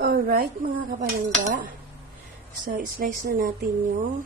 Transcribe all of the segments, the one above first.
Alright, mga kapalangga. So, slice na natin yung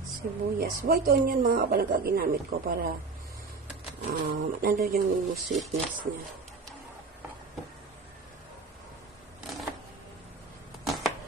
sibuyas. White onion, mga kapalangga, ginamit ko para nandun yung sweetness niya.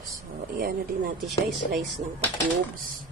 So, iano din natin siya, slice ng pa-cubes.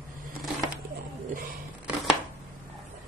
Ayan.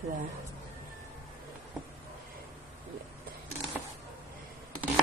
Diba?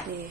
Okay.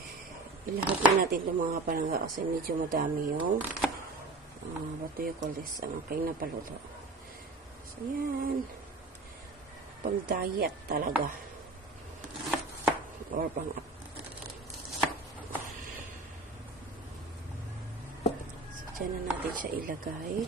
Ilahag na natin itong mga kapalangga kasi medyo madami yung what do you call this? Ang aking napaluto. So, yan. Pang-diet talaga. Or pang-up. So, dyan na natin siya ilagay.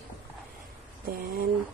Then,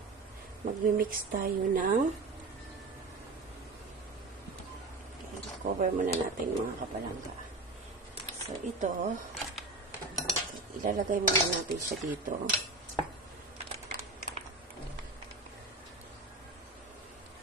mag-mix tayo ng cover muna natin mga kapalangga. So, ito, ilalagay muna natin siya dito.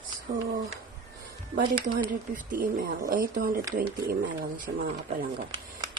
So, bali 250 ml, ay 220 ml lang siya mga kapalangga.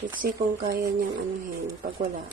Let's see kung kaya niyang anuhin. Pag wala,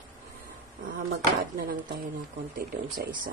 mag-add na lang tayo ng konti doon sa isa.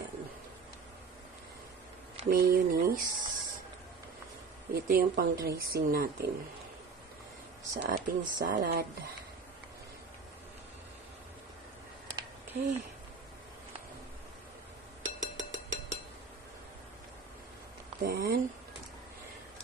Yan. Mayonnaise. Ito yung pang-dressing natin sa ating salad. Okay. Then,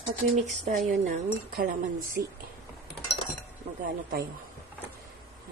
mag-mix tayo ng calamansi. Mag-ano tayo?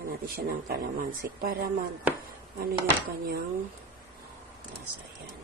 Ano natin siya ng calamansi para ano yung kanyang lasa. Yan.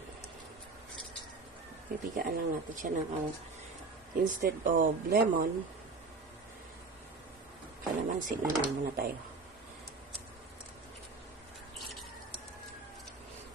Bibigyan lang natin siya ng instead of lemon, calamansi na lang muna tayo.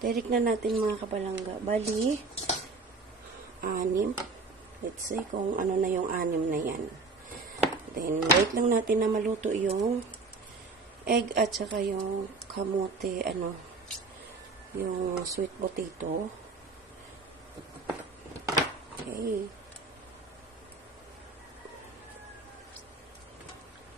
Tirik na natin mga kapalangga. Bali, 6. Let's see kung ano na yung 6 na yan. Then, wait lang natin na maluto yung egg at saka yung kamote, yung sweet potato. Okay.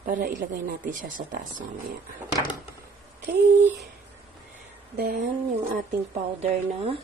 Para ilagay natin siya sa taas mamaya. Okay. Then, yung ating powder na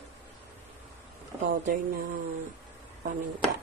paminta.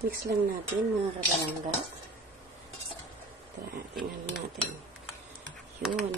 Mix lang natin mga kapalangga. Tingnan natin. Yun.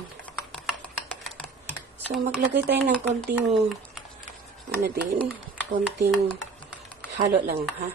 So, maglagay tayo ng konting konting halo lang, ha?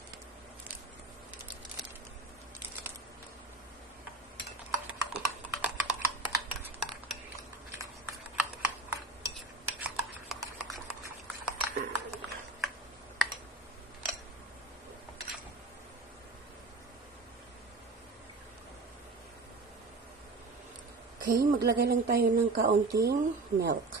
Okay, maglagay lang tayo ng kaunting milk.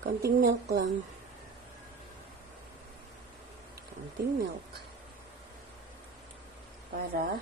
Kaunting milk lang. Kaunting milk. Para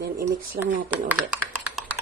then i-mix lang natin ulit.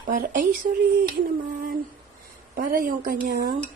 Para, ay sorry naman. Para yung kanyang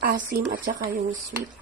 asim at saka yung sweet.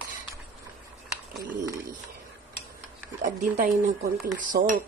Okay. Add din tayo ng konting salt.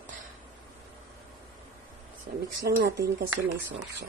So, mix lang natin kasi may salt siya.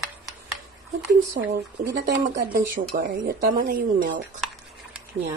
Konting salt. Hindi na tayo mag-add ng sugar. Tama na yung milk niya.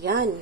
Yan.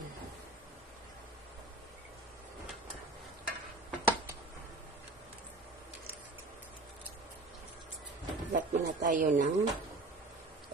Add na tayo ng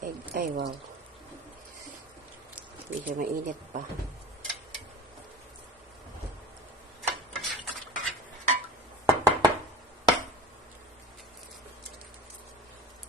egg. Ay, wow. Medyo mainit pa.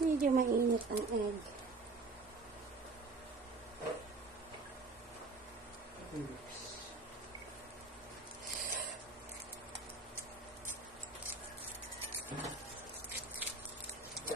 Medyo mainit ang egg.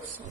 So,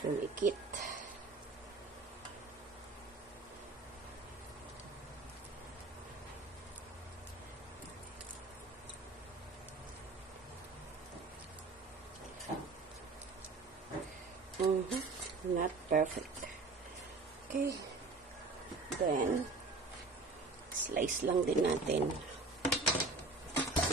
Lumikit. Not perfect. Okay. Then, slice lang din natin.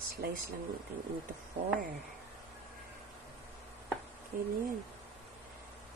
Slice lang natin into 4. Okay na yan.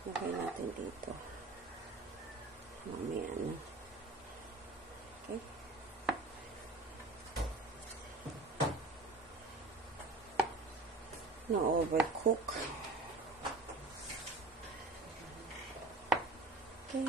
Lagay natin dito. Mamaya na. Okay. Na overcook. Okay.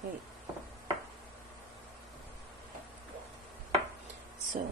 Okay. So,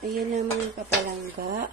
ayan na mga kapalangga.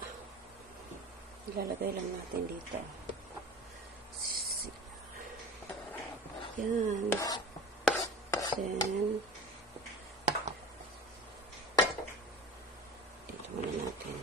Ilalagay lang natin dito. Yan. Then, dito muna natin.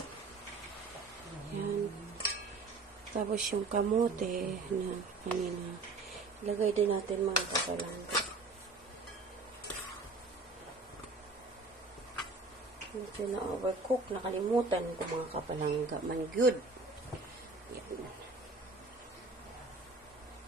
Yan. Tapos yung kamote na kanina, ilagay din natin mga kapalangga. Medyo na overcook. Nakalimutan ko mga kapalangga. Man good. Yan.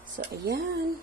So, ayan.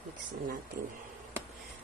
Mix na natin.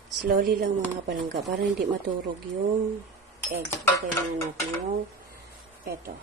Slowly lang mga kapalangga para hindi maturog yung egg. Lagay na natin yung eto.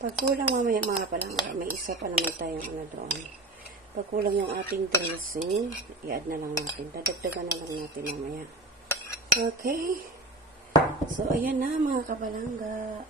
Pag kulang mamaya mga kapalangga, may isa pa naman tayong ano doon. Pag kulang yung ating dressing, i-add na lang natin. Dadagdagan na lang natin mamaya. Okay. So, ayan na mga kapalangga.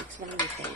Mix lang natin.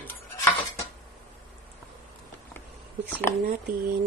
Mix lang natin.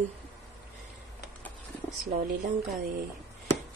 Slowly lang kay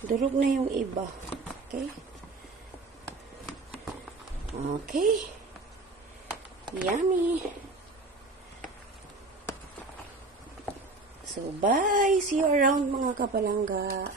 durog na yung iba. Okay? Okay. Yummy. So, bye. See you around mga kapalangga.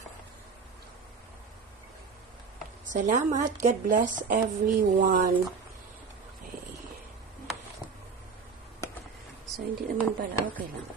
Salamat. God bless everyone. Okay. So, hindi naman pala. Okay lang.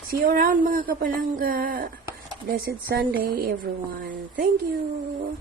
See you around mga kapalangga. Blessed Sunday, everyone. Thank you.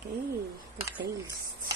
Okay. The taste.